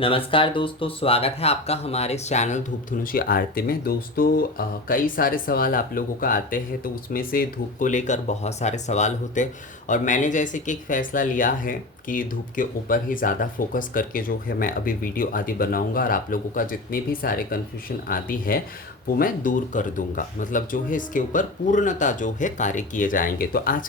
नमस्कार दोस्तों, स्वागत है आपका हमारे इस चैनल धूप धनुषी आरती में। दोस्तों कई सारे सवाल आप लोगों का आते हैं, तो उसमें से धूप को लेकर बहुत सारे सवाल होते हैं और मैंने जैसे कि एक फ़ैसला लिया है कि धूप के ऊपर ही ज़्यादा फोकस करके जो है मैं अभी वीडियो आदि बनाऊंगा और आप लोगों का जितने भी सारे कन्फ्यूजन आदि है वो मैं दूर कर दूंगा। मतलब जो है इसके ऊपर पूर्णतः जो है कार्य किए जाएंगे। तो आज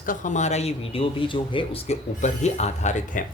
का हमारा ये वीडियो भी जो है उसके ऊपर ही आधारित है।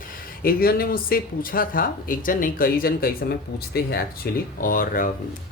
एक जन ने मुझसे पूछा था, एक जन नहीं कई जन कई समय पूछते हैं एक्चुअली, और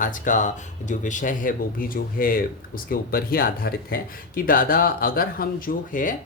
आज का जो विषय है वो भी जो है उसके ऊपर ही आधारित है कि दादा अगर हम जो है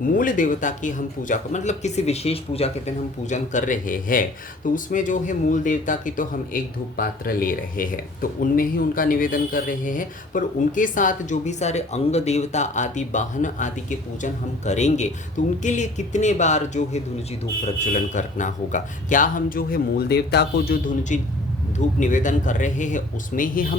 मूल देवता की हम पूजा को मतलब किसी विशेष पूजा के दिन हम पूजन कर रहे हैं, तो उसमें जो है मूल देवता की तो हम एक धूप पात्र ले रहे हैं, तो उनमें ही उनका निवेदन कर रहे हैं। पर उनके साथ जो भी सारे अंग देवता आदि वाहन आदि के पूजन हम करेंगे, तो उनके लिए कितने बार जो है धुनुची धूप प्रज्वलन करना होगा। क्या हम जो है मूल देवता को जो धुनुची धूप निवेदन कर रहे हैं उसमें ही हम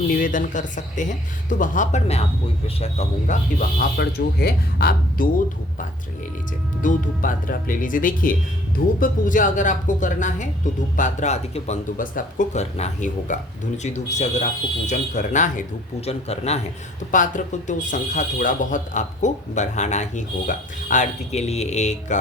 निवेदन कर सकते हैं। तो वहाँ पर मैं आपको एक विषय कहूँगा कि वहाँ पर जो है आप 2 धूप पात्र ले लीजिए। 2 धूप पात्र आप ले लीजिए। देखिए, धूप पूजा अगर आपको करना है तो धूप पात्र आदि के बंदोबस्त आपको करना ही होगा। धुनुची धूप से अगर आपको पूजन करना है, धूप पूजन करना है, तो पात्र को तो संख्या थोड़ा बहुत आपको बढ़ाना ही होगा। आरती के लिए एक,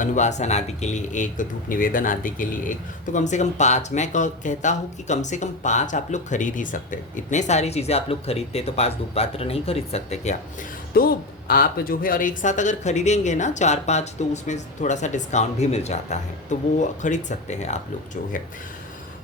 अनुवासन आदि के लिए एक, धूप निवेदन आदि के लिए एक, तो कम से कम 5। मैं कहता हूँ कि कम से कम 5 आप लोग खरीद ही सकते हैं। इतने सारी चीज़ें आप लोग खरीदते तो 5 धूप पात्र नहीं खरीद सकते क्या? तो आप जो है, और एक साथ अगर खरीदेंगे ना 4-5, तो उसमें थोड़ा सा डिस्काउंट भी मिल जाता है, तो वो खरीद सकते हैं आप लोग जो है।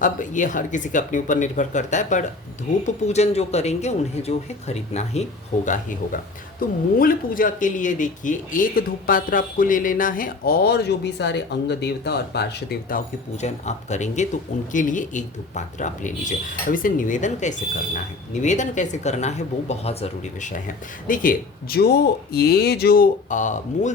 अब ये हर किसी के अपने ऊपर निर्भर करता है, पर धूप पूजन जो करेंगे उन्हें जो है खरीदना ही होगा। तो मूल पूजा के लिए देखिए, एक धूप पात्र आपको ले लेना है, और जो भी सारे अंग देवता और पार्श्व देवताओं की पूजन आप करेंगे तो उनके लिए एक धूप पात्र आप ले लीजिए। अब इसे निवेदन कैसे करना है, निवेदन कैसे करना है वो बहुत ज़रूरी विषय है। देखिए, जो मूल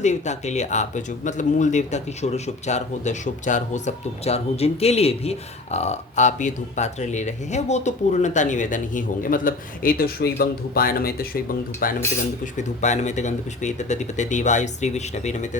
देवता के लिए आप जो मतलब मूल देवता की षोडशोपचार हो, दशोपचार हो, सप्तोपचार हो, जिनके लिए भी आप ये धूप पात्र ले रहे हैं, वो तो पूर्णता निवेदन ही होंगे। मतलब एतश्वैवं धूपाय नमः, एतश्वैवं धूपाय नमः, गंधपुष्पे धूपाय नमः, गंधपुष्पे एतदधिपते देवाय श्री विष्णवे नमः,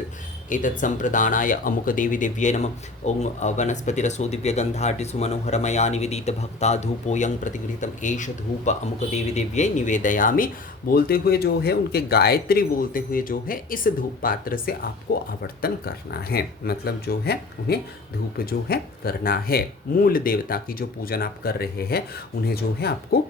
एतत् संप्रदानाय अमुक देवी देव्यै नमः। ओम वनस्पतिरसो दिव्य गंधाढ्य सुमनोहर मया निवेदित भक्ता धूपोऽयं प्रतिगृहीतम् एष धूप अमुक देवी देव्यै निवेदयामि। बोलते हुए जो है, उनके गायत्री बोलते हुए जो है इस धूप पात्र से आपको आवर्तन करना है। मतलब जो है उन्हें धूप जो है करना है। मूल देवता की जो पूजन आप कर रहे हैं उन्हें जो है आपको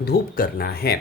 धूप करना है।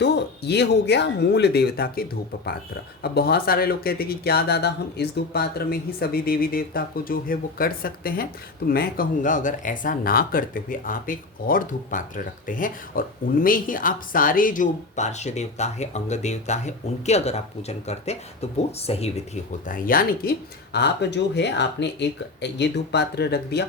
तो ये हो गया मूल देवता के धूप पात्र। अब बहुत सारे लोग कहते हैं कि क्या दादा हम इस धूप पात्र में ही सभी देवी देवता को जो है वो कर सकते हैं? तो मैं कहूँगा, अगर ऐसा ना करते हुए आप एक और धूप पात्र रखते हैं और उनमें ही आप सारे जो पार्श्व देवता है, अंग देवता है, उनके अगर आप पूजन करते तो वो सही विधि होता है। यानी कि आप जो है आपने एक ये धूप पात्र रख दिया,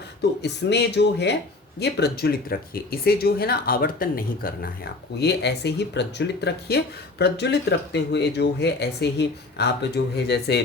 तो इसमें जो है ये प्रज्वलित रखिए। इसे जो है ना आवर्तन नहीं करना है आपको, ये ऐसे ही प्रज्वलित रखिए। प्रज्वलित रखते हुए जो है ऐसे ही आप जो है जैसे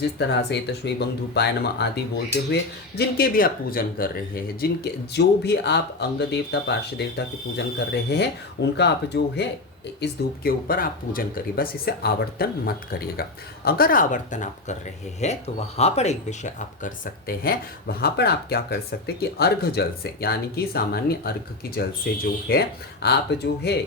जिस तरह से तस्मै धूपाय नमः आदि बोलते हुए जिनके भी आप पूजन कर रहे हैं, जिनके जो भी आप अंग देवता पार्श्व देवता के पूजन कर रहे हैं, उनका आप जो है इस धूप के ऊपर आप पूजन करिए। बस इसे आवर्तन मत करिएगा। अगर आवर्तन आप कर रहे हैं तो वहाँ पर एक विषय आप कर सकते हैं। वहाँ पर आप क्या कर सकते हैं कि अर्घ जल से, यानी कि सामान्य अर्घ की जल से जो है आप जो है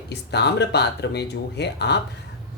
इस ताम्र पात्र में जो है आप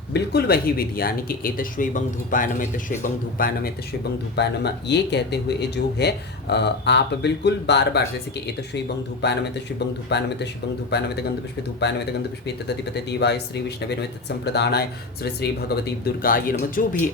बिल्कुल वही विधि, यानी कि एतश्वैवं धूपाय नमः, एतश्वैवं धूपाय नमः, एतश्वैवं धूपाय नमः, ये कहते हुए जो है आप बिल्कुल बार बार, जैसे कि एतश्वैवं धूपाय नमः, एतश्वैवं धूपाय नमः, एतश्वैवं धूपाय नमः, गंधपुष्पे धूपाय नमः, गंधपुष्पे एतदधिपते देवाय श्री विष्णवे नमः, तत्संप्रदानाय श्री श्री भगवती दुर्गायै नमः, जो भी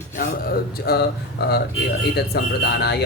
एतत् संप्रदानाय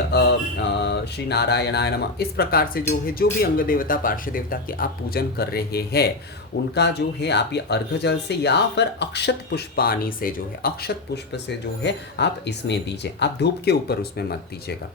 श्री नारायणाय नमः, इस प्रकार से जो है जो भी अंग देवता पार्श्व देवता की आप पूजन कर रहे हैं उनका जो है आप ये अर्घ जल से या फिर अक्षत पुष्पानी से जो है, अक्षत पुष्प से जो है आप इसमें दीजिए। आप धूप के ऊपर उसमें मत दीजिएगा,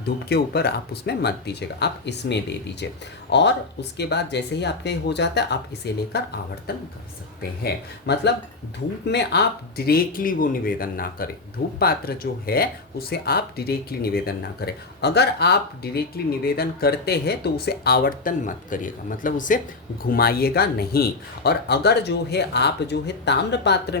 धूप के ऊपर आप उसमें मत दीजिएगा, आप इसमें दे दीजिए। और उसके बाद जैसे ही आपके हो जाता है आप इसे लेकर आवर्तन कर सकते हैं। मतलब धूप में आप डायरेक्टली वो निवेदन ना करें, धूप पात्र जो है उसे आप डायरेक्टली निवेदन ना करें। अगर आप डायरेक्टली निवेदन करते हैं तो उसे आवर्तन मत करिएगा, मतलब उसे घुमाइएगा नहीं। और अगर जो है आप जो है ताम्र पात्र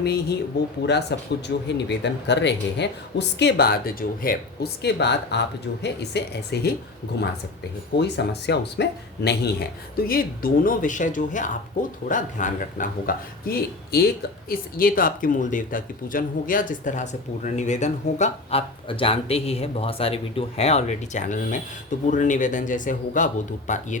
में ही वो पूरा सब कुछ जो है निवेदन कर रहे हैं, उसके बाद जो है उसके बाद आप जो है है इसे ऐसे ही घुमा सकते हैं, कोई समस्या उसमें नहीं है। तो ये दोनों विषय जो है आपको थोड़ा ध्यान रखना होगा कि ये तो आपके मूल देवता की पूजन हो गया, जिस तरह से पूर्ण निवेदन होगा आप जानते ही है, बहुत सारे वीडियो है ऑलरेडी चैनल में। तो पूर्ण निवेदन जैसे होगा वो ये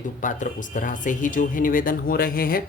धूप पात्र उस तरह से ही जो है निवेदन हो रहे हैं।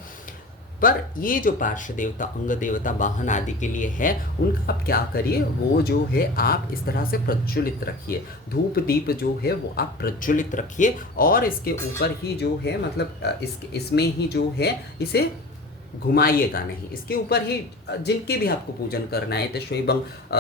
पर ये जो पार्श्व देवता, अंग देवता, वाहन आदि के लिए है, उनका आप क्या करिए, वो जो है आप इस तरह से प्रज्वलित रखिए, धूप दीप जो है वो आप प्रज्वलित रखिए, और इसके ऊपर ही जो है मतलब इसमें ही जो है इसे घुमाइएगा नहीं, इसके ऊपर ही जिनके भी आपको पूजन करना है, तस्वैबं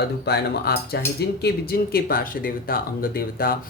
धूपाय नमः, आप चाहे जिनके पार्श्व देवता, अंग देवता,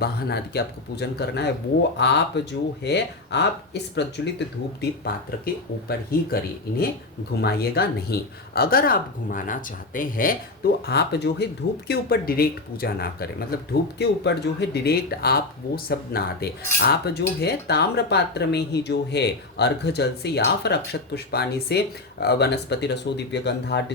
वाहन आदि के आपको पूजन करना है, वो आप जो है आप इस प्रज्वलित धूप दीप पात्र के ऊपर ही करिए, इन्हें घुमाइएगा नहीं। अगर आप घुमाना चाहते हैं तो आप जो है धूप के ऊपर डायरेक्ट पूजा ना करें, मतलब धूप के ऊपर जो है डायरेक्ट आप वो सब ना दें। आप जो है ताम्र पात्र में ही जो है अर्घ जल से या फिर अक्षत पुष्पाणि से वनस्पति रसो दिव्य गंधाढ्य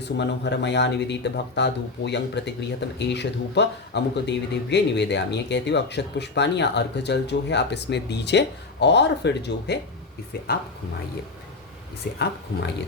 सुमनोहर मया निवेदित भक्ता धूपो यंग प्रतिगृहतम एष धूप अमुक देवी दिव्य निवेदयामि। ये कहते हो अक्षत पुष्पाणि या अर्घ जल जो है आप इसमें दीजिए, और फिर जो है इसे आप घुमाइए।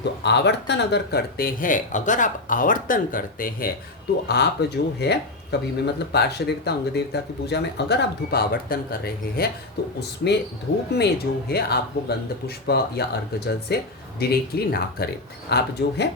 तो आवर्तन अगर करते हैं, अगर आप आवर्तन करते हैं तो आप जो है कभी भी मतलब पार्श्व देवता, अंग देवता की पूजा में अगर आप धूप आवर्तन कर रहे हैं तो उसमें धूप में जो है आप वो गंध पुष्प या अर्घ जल से डायरेक्टली ना करें, आप जो है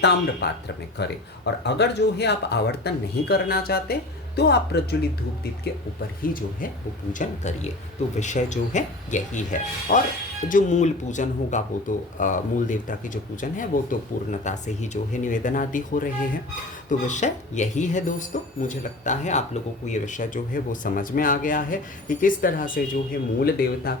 ताम्र पात्र में करें। और अगर जो है आप आवर्तन नहीं करना चाहते तो आप प्रज्वलित धूप दीप के ऊपर ही जो है वो पूजन करिए। तो विषय जो है यही है। और जो मूल पूजन होगा वो तो मूल देवता की जो पूजन है वो तो पूर्णता से ही जो है निवेदन आदि हो रहे हैं। तो विषय यही है दोस्तों। मुझे लगता है आप लोगों को ये विषय जो है वो समझ में आ गया है कि किस तरह से जो है मूल देवता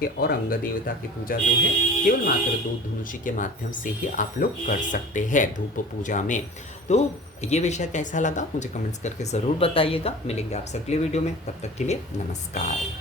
के और अंग देवता की पूजा जो है केवल मात्र दो धनुषी के माध्यम से ही आप लोग कर सकते हैं धूप पूजा में। तो ये विषय कैसा लगा मुझे कमेंट्स करके ज़रूर बताइएगा। मिलेंगे आपसे अगले वीडियो में, तब तक के लिए नमस्कार।